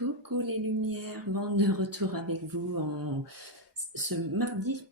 Coucou les lumières, bon de retour avec vous en ce mardi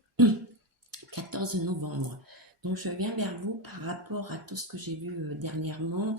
14 novembre. Donc je viens vers vous par rapport à tout ce que j'ai vu dernièrement.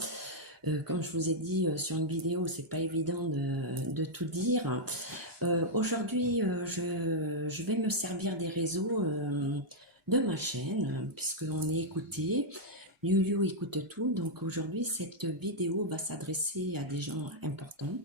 Comme je vous ai dit sur une vidéo, c'est pas évident de tout dire. Aujourd'hui, je vais me servir des réseaux de ma chaîne, puisqu'on est écouté. YoYo écoute tout, donc aujourd'hui cette vidéo va s'adresser à des gens importants,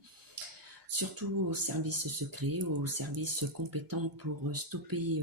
surtout aux services secrets, aux services compétents pour stopper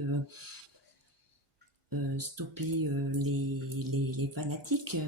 les fanatiques,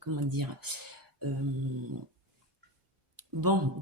comment dire, bon,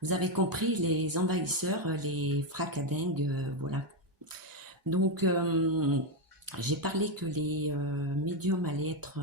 vous avez compris, les envahisseurs, les fracadingues, voilà. Donc, j'ai parlé que les médiums allaient être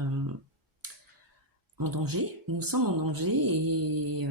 en danger, nous sommes en danger et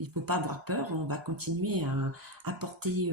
il ne faut pas avoir peur, on va continuer à apporter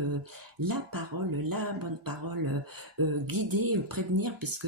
la parole, la bonne parole, guider, prévenir, puisque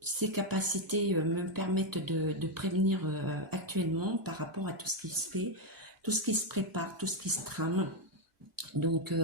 ces capacités me permettent de prévenir actuellement par rapport à tout ce qui se fait, tout ce qui se prépare, tout ce qui se trame. Donc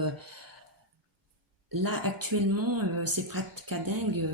là actuellement, ces fracadingues,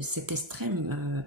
cet extrême,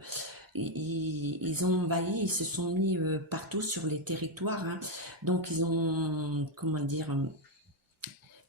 ils ont envahi, ils se sont mis partout sur les territoires, hein. Donc ils ont, comment dire,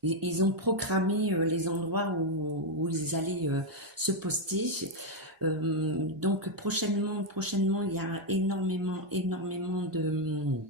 ils ont programmé les endroits où ils allaient se poster. Donc prochainement, il y a énormément de...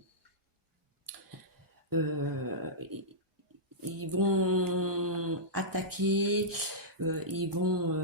ils vont attaquer, ils vont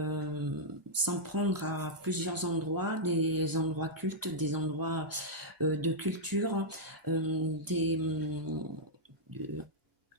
s'en prendre à plusieurs endroits, des endroits cultes, des endroits de culture,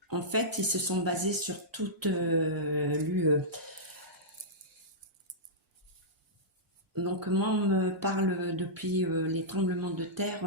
en fait, ils se sont basés sur toute l'UE. Donc moi, on me parle depuis les tremblements de terre,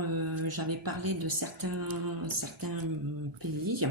j'avais parlé de certains pays.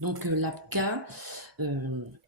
Donc l'APCA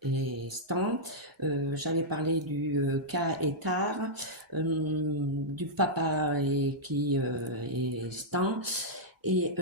et Stan, j'avais parlé du Qatar, du Papa et qui est Stan, et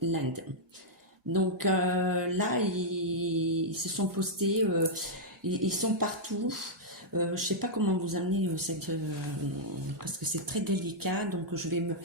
l'Inde. Donc là, ils se sont postés, ils sont partout. Je ne sais pas comment vous amener parce que c'est très délicat, donc je vais me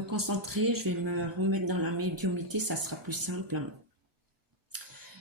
concentrer, je vais me remettre dans la médiumnité, ça sera plus simple.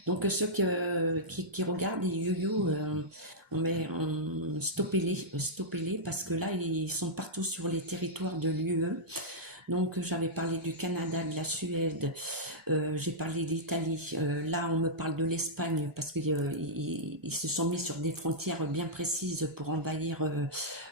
Donc ceux qui regardent les yo-yo, stoppez-les parce que là ils sont partout sur les territoires de l'UE. Donc j'avais parlé du Canada, de la Suède, j'ai parlé d'Italie, là on me parle de l'Espagne parce qu'ils se sont mis sur des frontières bien précises pour envahir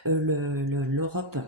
l'Europe.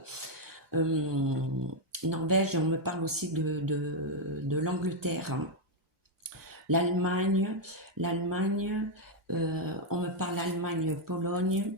Norvège, on me parle aussi de l'Angleterre, l'Allemagne, on me parle d'Allemagne, Pologne,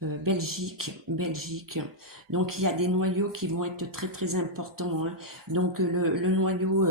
Belgique. Donc il y a des noyaux qui vont être très importants, hein. Donc le noyau,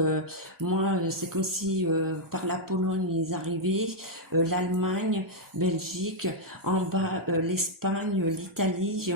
moi c'est comme si par la Pologne ils arrivaient, l'Allemagne, Belgique, en bas l'Espagne, l'Italie.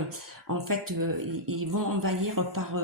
En fait ils vont envahir par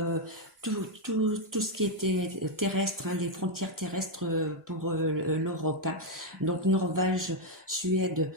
tout ce qui était terrestre, hein, les frontières terrestres pour l'Europe, hein. Donc Norvège, Suède,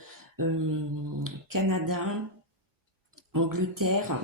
Canada, Angleterre.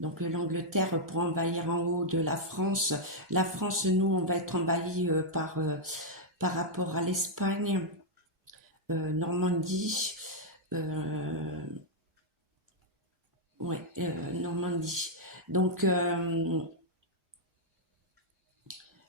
Donc l'Angleterre pour envahir en haut de la France. La France, nous, on va être envahi par rapport à l'Espagne, Normandie, Normandie. Donc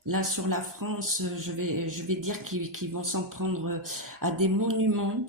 là sur la France, je vais dire qu'ils vont s'en prendre à des monuments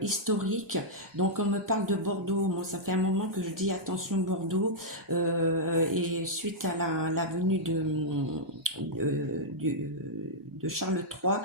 historiques. Donc on me parle de Bordeaux, moi ça fait un moment que je dis attention Bordeaux, et suite à la venue de Charles III,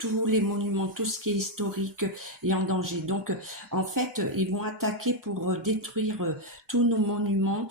tous les monuments, tout ce qui est historique est en danger. Donc en fait ils vont attaquer pour détruire tous nos monuments,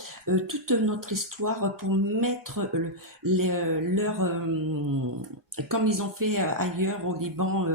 toute notre histoire, pour mettre leur comme ils ont fait ailleurs au Liban,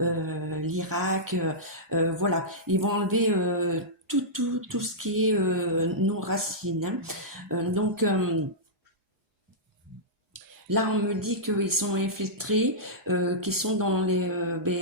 l'Irak, voilà, ils vont enlever tout ce qui est nos racines, hein. Là, on me dit qu'ils sont infiltrés, qu'ils sont dans les,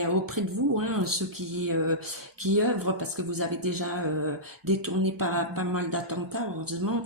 auprès de vous, hein, ceux qui œuvrent, parce que vous avez déjà détourné pas mal d'attentats, heureusement.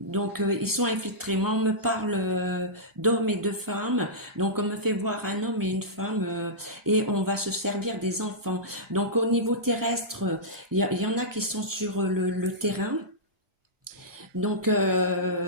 Ils sont infiltrés. Moi, on me parle d'hommes et de femmes. Donc, on me fait voir un homme et une femme et on va se servir des enfants. Donc, au niveau terrestre, il y en a qui sont sur le terrain. Donc,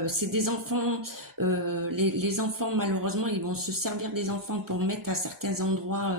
c'est des enfants, les enfants, malheureusement, ils vont se servir des enfants pour mettre à certains endroits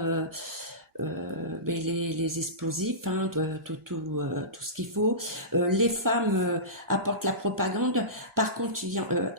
les explosifs, hein, tout ce qu'il faut. Les femmes apportent la propagande. Par contre,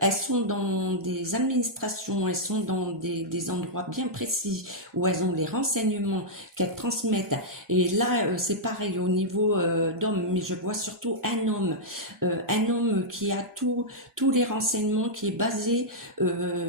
elles sont dans des administrations, elles sont dans des endroits bien précis où elles ont les renseignements qu'elles transmettent. Et là, c'est pareil au niveau d'hommes, mais je vois surtout un homme qui a tous les renseignements, qui est basé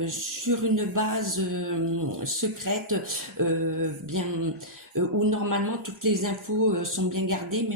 sur une base secrète, où normalement toutes les infos sont bien gardées,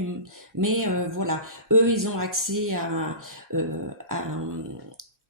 mais voilà, eux ils ont accès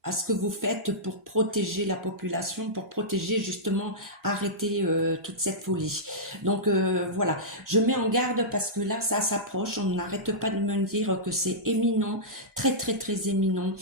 à ce que vous faites pour protéger la population, pour protéger justement, arrêter toute cette folie. Donc voilà, je mets en garde parce que là ça s'approche, on n'arrête pas de me dire que c'est éminent, très très très éminent,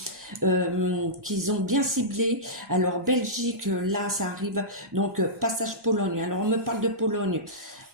qu'ils ont bien ciblé. Alors Belgique, là ça arrive, donc passage Pologne. Alors on me parle de Pologne.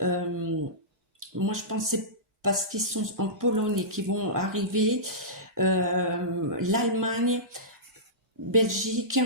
Moi je pensais parce qu'ils sont en Pologne et qu'ils vont arriver, l'Allemagne, Belgique,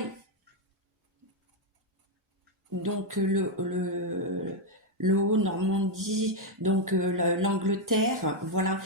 donc le haut Normandie, donc l'Angleterre, voilà.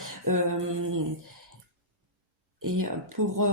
Et pour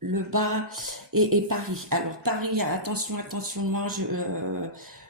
le bas et Paris. Alors Paris, attention, moi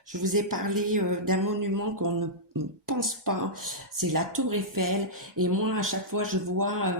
je vous ai parlé d'un monument qu'on ne pense pas, c'est la Tour Eiffel. Et moi, à chaque fois, je vois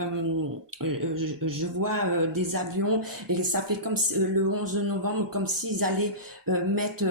des avions et ça fait comme le 11 novembre, comme s'ils allaient mettre,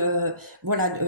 voilà,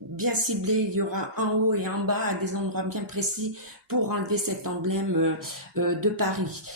bien ciblé. Il y aura en haut et en bas à des endroits bien précis pour enlever cet emblème de Paris.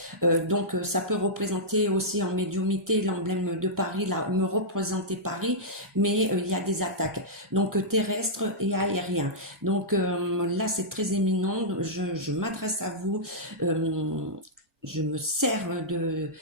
Donc, ça peut représenter aussi en médiumité l'emblème de Paris, là, me représenter Paris, mais il y a des attaques. Donc terrestre et aérien. Donc là c'est très éminent, je m'adresse à vous, je me sers de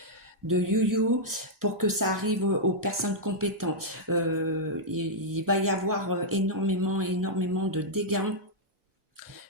You pour que ça arrive aux personnes compétentes. Il va y avoir énormément de dégâts.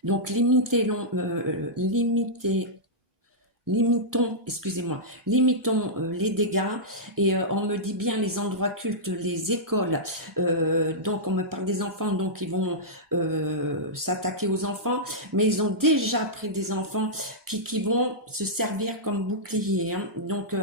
Donc limitons, les dégâts. Et on me dit bien les endroits cultes, les écoles, donc on me parle des enfants, donc ils vont s'attaquer aux enfants, mais ils ont déjà pris des enfants qui vont se servir comme bouclier, hein. Donc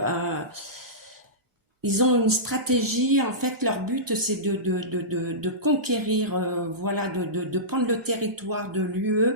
ils ont une stratégie, en fait leur but c'est de conquérir, voilà, de prendre le territoire de l'UE,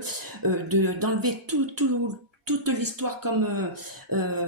d'enlever toute l'histoire comme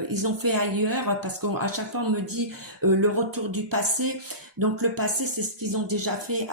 ils ont fait ailleurs, parce qu'à chaque fois on me dit le retour du passé. Donc le passé c'est ce qu'ils ont déjà fait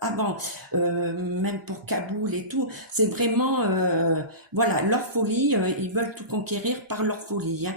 avant, même pour Kaboul et tout. C'est vraiment voilà leur folie, ils veulent tout conquérir par leur folie, hein.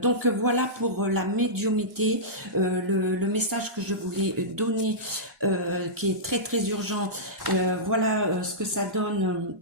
Donc voilà pour la médiumnité, le message que je voulais donner, qui est très très urgent. Voilà ce que ça donne.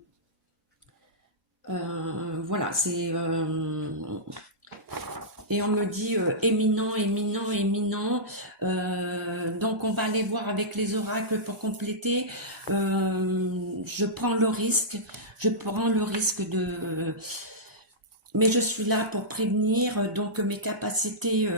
Voilà, c'est et on me dit éminent. Donc on va aller voir avec les oracles pour compléter. Je prends le risque mais je suis là pour prévenir, donc mes capacités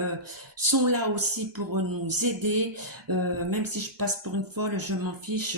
sont là aussi pour nous aider. Même si je passe pour une folle, je m'en fiche,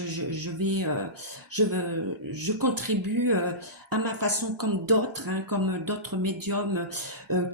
je contribue à ma façon comme d'autres, hein, comme d'autres médiums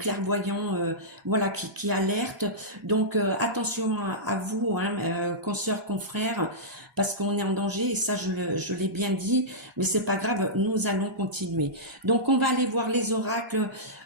clairvoyants, voilà, qui alertent. Donc attention à vous, hein, consoeurs, confrères, parce qu'on est en danger, et ça je l'ai bien dit, mais c'est pas grave, nous allons continuer. Donc on va aller voir les oracles,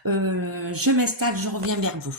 je m'installe, je reviens vers vous.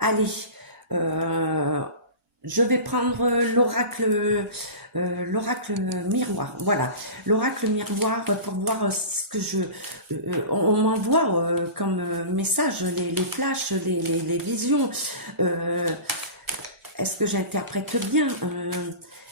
Allez, Je vais prendre l'oracle miroir. Voilà, l'oracle miroir pour voir ce que on m'envoie comme message, les flashs, les visions. Est-ce que j'interprète bien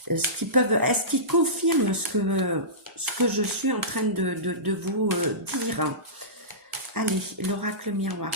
est-ce qu'ils confirment ce que je suis en train de vous dire? Allez, l'oracle miroir.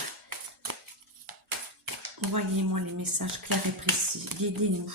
Envoyez-moi les messages clairs et précis. Guidez-nous.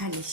Allez.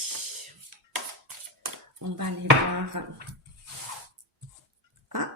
On va aller voir. Ah.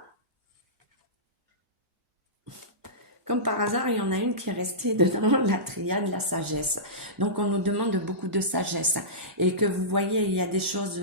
Comme par hasard, il y en a une qui est restée dedans, la triade, la sagesse. Donc, on nous demande beaucoup de sagesse. Et que vous voyez, il y a des choses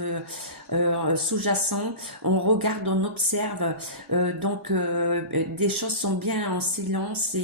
sous-jacentes. On regarde, on observe. Donc, des choses sont bien en silence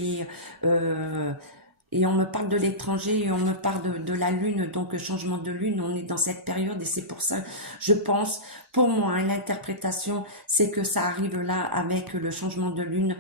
et on me parle de l'étranger et on me parle de la lune, donc changement de lune, on est dans cette période et c'est pour ça, je pense, pour moi, hein, l'interprétation, c'est que ça arrive là avec le changement de lune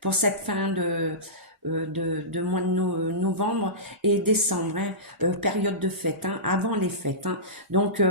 pour cette fin de mois de novembre et décembre, hein, période de fête, hein, avant les fêtes. Hein. Donc,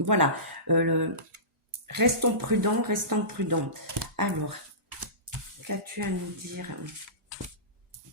voilà, restons prudents, restons prudents. Alors, qu'as-tu à nous dire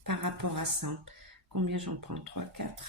par rapport à ça? Combien j'en prends? 3, 4,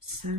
5,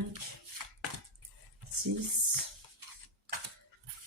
6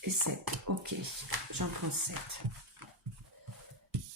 et 7. Ok, j'en prends 7.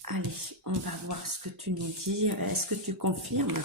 Allez, on va voir ce que tu nous dis. Est-ce que tu confirmes?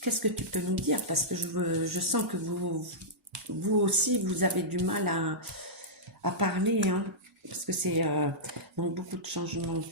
Qu'est-ce que tu peux nous dire? Parce que je sens que vous aussi, vous avez du mal à parler, hein, parce que c'est donc beaucoup de changements.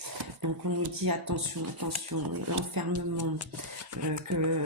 Donc on nous dit attention, attention, l'enfermement, que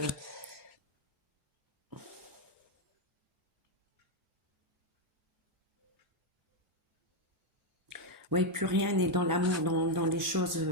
oui, plus rien n'est dans l'amour, dans les choses.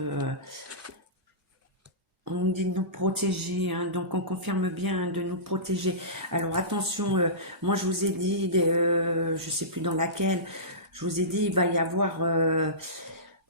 On nous dit de nous protéger, hein, donc on confirme bien hein, de nous protéger. Alors attention, moi je vous ai dit, je sais plus dans laquelle, je vous ai dit il va y avoir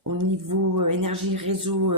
au niveau énergie réseau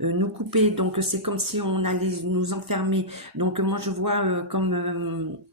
nous couper, donc c'est comme si on allait nous enfermer. Donc moi je vois comme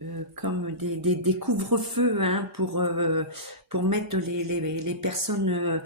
des couvre-feux hein, pour mettre les personnes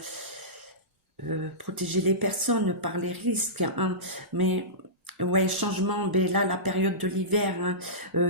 protéger les personnes par les risques, hein. Mais ouais, changement, ben là, la période de l'hiver, hein.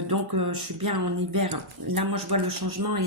Donc je suis bien en hiver. Là, moi, je vois le changement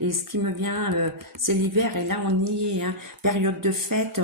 et ce qui me vient, c'est l'hiver et là, on y est, hein. Période de fête.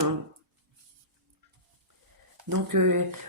Donc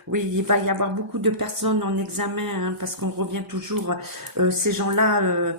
oui, il va y avoir beaucoup de personnes en examen hein, parce qu'on revient toujours, ces gens-là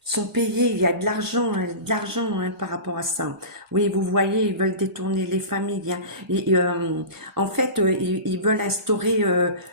sont payés, il y a de l'argent hein, par rapport à ça. Oui, vous voyez, ils veulent détourner les familles. Hein. En fait, ils veulent instaurer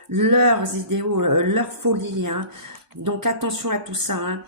leurs idéaux, leur folie. Hein. Donc attention à tout ça. Hein.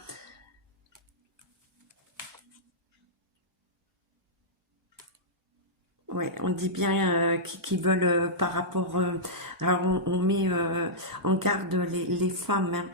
Ouais, on dit bien qu'ils veulent par rapport. Alors on met en garde les femmes. Hein.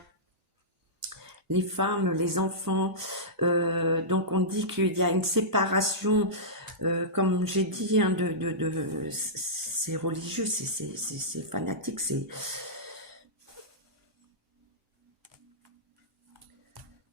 Les femmes, les enfants. Donc on dit qu'il y a une séparation, comme j'ai dit, hein, c'est religieux, c'est fanatique, c'est...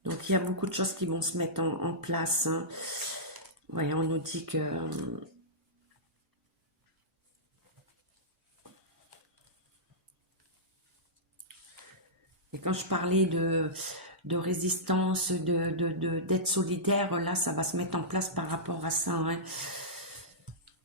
Donc il y a beaucoup de choses qui vont se mettre en place. Hein. Ouais, on nous dit que... Et quand je parlais de résistance, d'être solidaire, là, ça va se mettre en place par rapport à ça. Hein.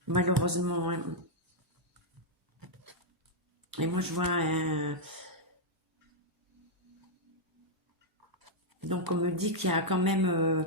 Malheureusement. Hein. Et moi, je vois donc on me dit qu'il y a quand même...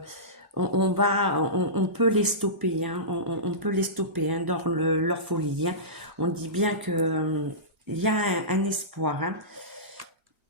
on peut les stopper, hein, on peut les stopper hein, dans leur folie. Hein. On dit bien que il y a un espoir. Hein.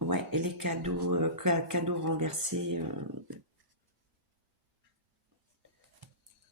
Ouais, et les cadeaux renversés.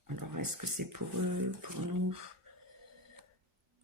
Alors, est-ce que c'est pour eux, pour nous?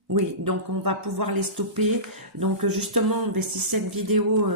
Oui, donc on va pouvoir les stopper. Donc justement, ben, si cette vidéo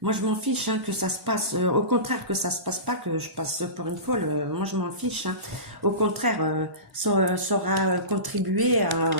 Moi, je m'en fiche hein, que ça se passe. Au contraire, que ça se passe pas, que je passe pour une folle. Moi, je m'en fiche. Hein. Au contraire, ça aura contribué à,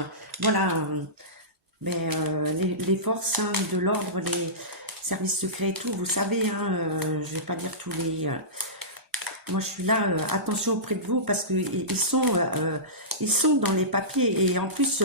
voilà, mais les forces hein, de l'ordre, les services secrets et tout. Vous savez, hein, je vais pas dire tous les. Moi, je suis là. Attention auprès de vous parce que ils sont dans les papiers et en plus,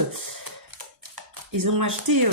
ils ont acheté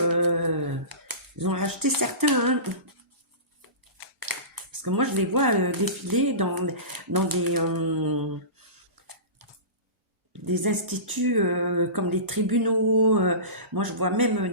certains. Hein, parce que moi, je les vois défiler dans des instituts comme les tribunaux. Moi, je vois même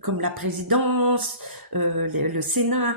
comme la présidence, le Sénat.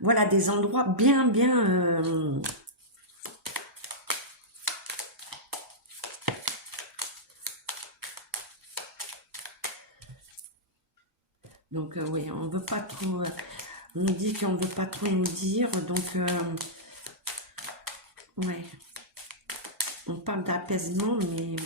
Voilà, des endroits bien, bien... donc, oui, on veut pas trop... on nous dit qu'on veut pas trop nous dire. Donc, ouais. On parle d'apaisement, mais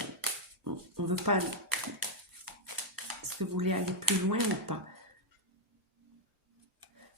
on veut pas... Est-ce que vous voulez aller plus loin ou pas?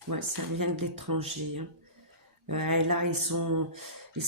Ouais, ça vient de l'étranger. Hein. Et là, ils sont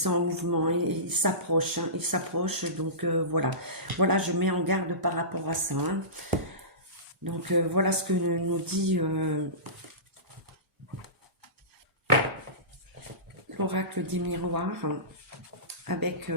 en mouvement, ils s'approchent, hein, ils s'approchent. Donc voilà, voilà, je mets en garde par rapport à ça. Hein. Donc voilà ce que nous dit l'oracle des miroirs avec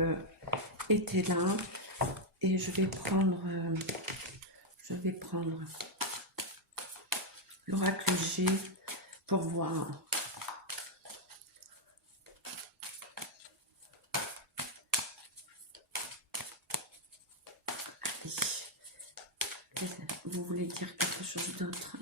Éthéla. Et je vais prendre l'oracle G pour voir. Vous voulez dire quelque chose d'autre?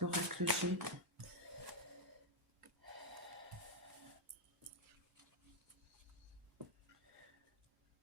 L'oracle G.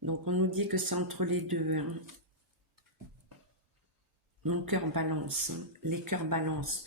Donc on nous dit que c'est entre les deux. Hein. Mon cœur balance. Hein. Les cœurs balancent.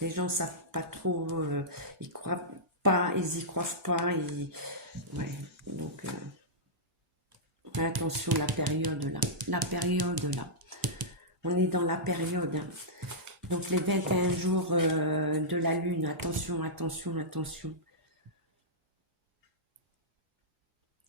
Les gens ne savent pas trop. Ils croient pas. Ils y croient pas. Ouais. Donc attention, la période là. La période là. On est dans la période. Hein. Donc les 21 jours de la lune. Attention, attention, attention.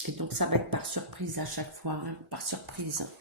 Et donc ça va être par surprise à chaque fois. Hein, par surprise.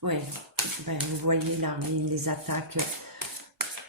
Ouais, ben, vous voyez là, les attaques,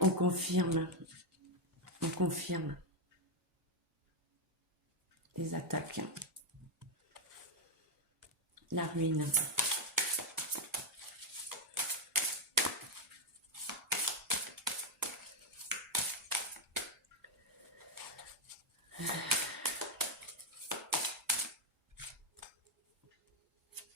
on confirme les attaques, la ruine.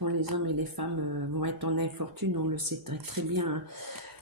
Bon, les hommes et les femmes vont être en infortune, on le sait très, très bien. Hein.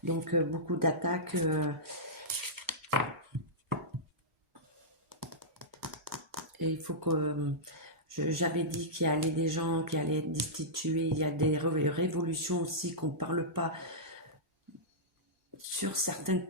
Donc, beaucoup d'attaques. Et il faut que... J'avais dit qu'il y allait des gens qui allaient être destitués. Il y a des révolutions aussi qu'on ne parle pas sur certains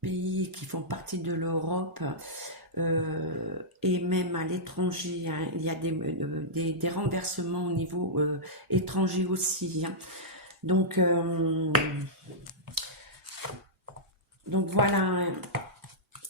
pays qui font partie de l'Europe. Et même à l'étranger, hein, il y a des renversements au niveau étranger aussi. Hein. Donc voilà, hein,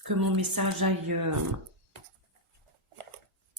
que mon message aille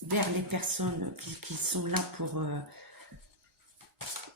vers les personnes qui sont là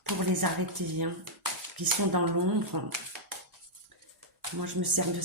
pour les arrêter, hein, qui sont dans l'ombre. Moi, je me sers de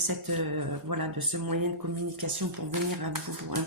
voilà, de ce moyen de communication pour venir à vous. Hein.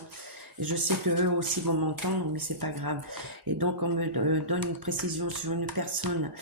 Et je sais qu'eux aussi vont m'entendre, mais c'est pas grave. Et donc, on me donne une précision sur une personne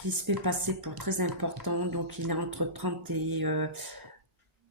qui se fait passer pour très important. Donc, il est entre 30 et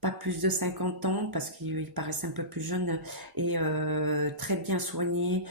pas plus de 50 ans, parce qu'il paraissent un peu plus jeunes, et très bien soigné,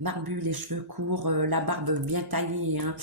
barbu, les cheveux courts, la barbe bien taillée, hein.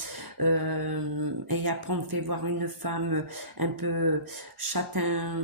Et après on me fait voir une femme un peu châtain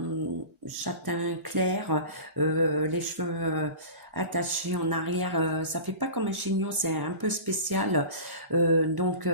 clair, les cheveux attachés en arrière, ça fait pas comme un chignon, c'est un peu spécial. Donc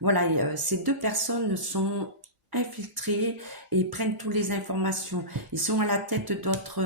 voilà, ces deux personnes sont infiltrer et prennent toutes les informations. Ils sont à la tête d'autres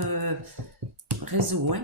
réseaux. Hein.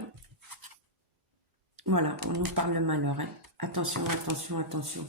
Voilà, on nous parle le malheur. Hein. Attention, attention, attention.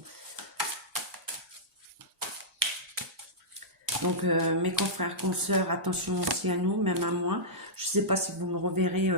Donc, mes confrères, consoeurs, attention aussi à nous, même à moi. Je ne sais pas si vous me reverrez,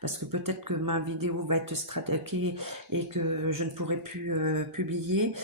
parce que peut-être que ma vidéo va être stratégique et que je ne pourrai plus publier.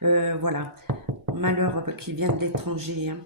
Voilà, malheur qui vient de l'étranger. Hein.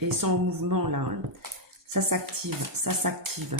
Et ils sont en mouvement, là. Hein. Ça s'active, ça s'active.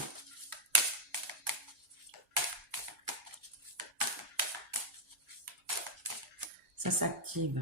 Ça s'active.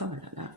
Oh là là.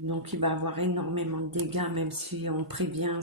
Donc, il va avoir énormément de dégâts, même si on prévient.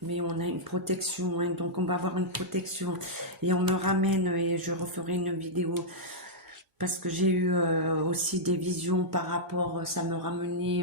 Mais on a une protection, hein, donc on va avoir une protection. Et on me ramène, et je referai une vidéo, parce que j'ai eu aussi des visions par rapport, ça me ramenait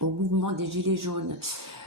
au mouvement des gilets jaunes.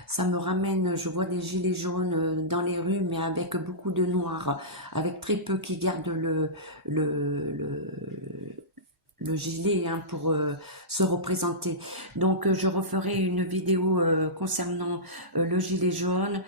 Ça me ramène, je vois des gilets jaunes dans les rues, mais avec beaucoup de noirs, avec très peu qui gardent le gilet hein, pour se représenter. Donc je referai une vidéo concernant le gilet jaune,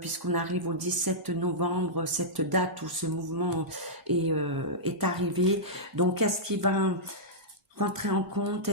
puisqu'on arrive au 17 novembre, cette date où ce mouvement est arrivé. Donc est-ce qu'il va rentrer en compte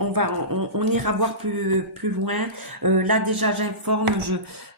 on ira voir plus loin. Là déjà j'informe,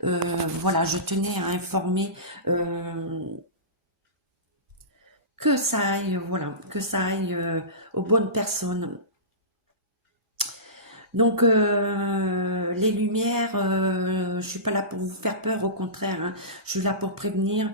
voilà, je tenais à informer que ça aille, voilà, que ça aille aux bonnes personnes. Donc les lumières, je suis pas là pour vous faire peur, au contraire, hein, je suis là pour prévenir,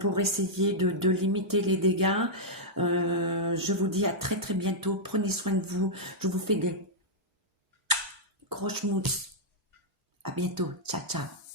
pour essayer de limiter les dégâts. Je vous dis à très très bientôt, prenez soin de vous, je vous fais des gros schmutz. À bientôt, ciao ciao.